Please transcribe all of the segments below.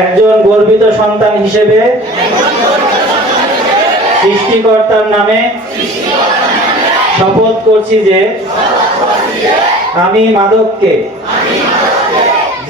একজন গর্বিত সন্তান হিসেবে সৃষ্টিকর্তার নামে শপথ করছি যে আমি মাদককে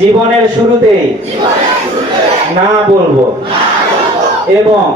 জীবনের শুরুতেই না বলবো এবং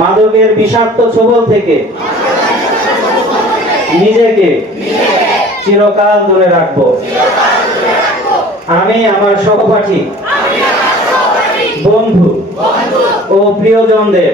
মাদকের বিষাক্ত ছোবল থেকে নিজেকে চিরকাল দূরে রাখবো। আমি আমার সহপাঠী, বন্ধু ও প্রিয়জনদের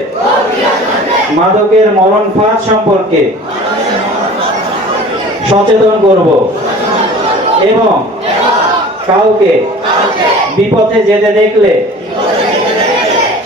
মাদকের মরণ ফাঁদ সম্পর্কে সচেতন করব এবং কাউকে বিপথে যেতে দেখলে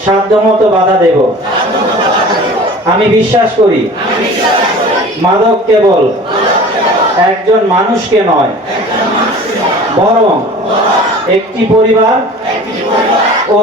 সাধ্যমতো বাধা দেব। আমি বিশ্বাস করি মাদক কেবল একজন মানুষকে নয়, বরং একটি পরিবার ও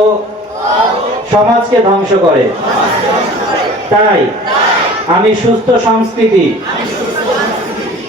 সমাজকে ধ্বংস করে। তাই আমি সুস্থ সংস্কৃতি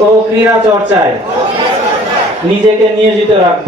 ও ক্রীড়া চর্চায় নিজেকে নিয়োজিত রাখব।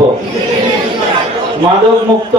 মাদক মুক্ত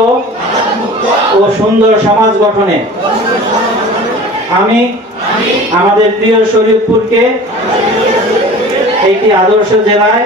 ও সুন্দর সমাজ গঠনে আমি আমাদের প্রিয় শরীয়তপুরকে একটি আদর্শ জেলায়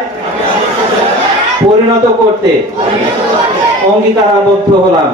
পরিণত করতে অঙ্গীকারাবদ্ধ হলাম।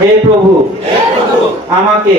হে প্রভু, আমাকে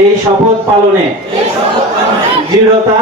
এই শপথ পালনে দৃঢ়তা,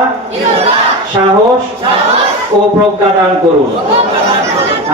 সাহস ও প্রজ্ঞা দান করুন।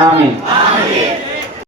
আমিন।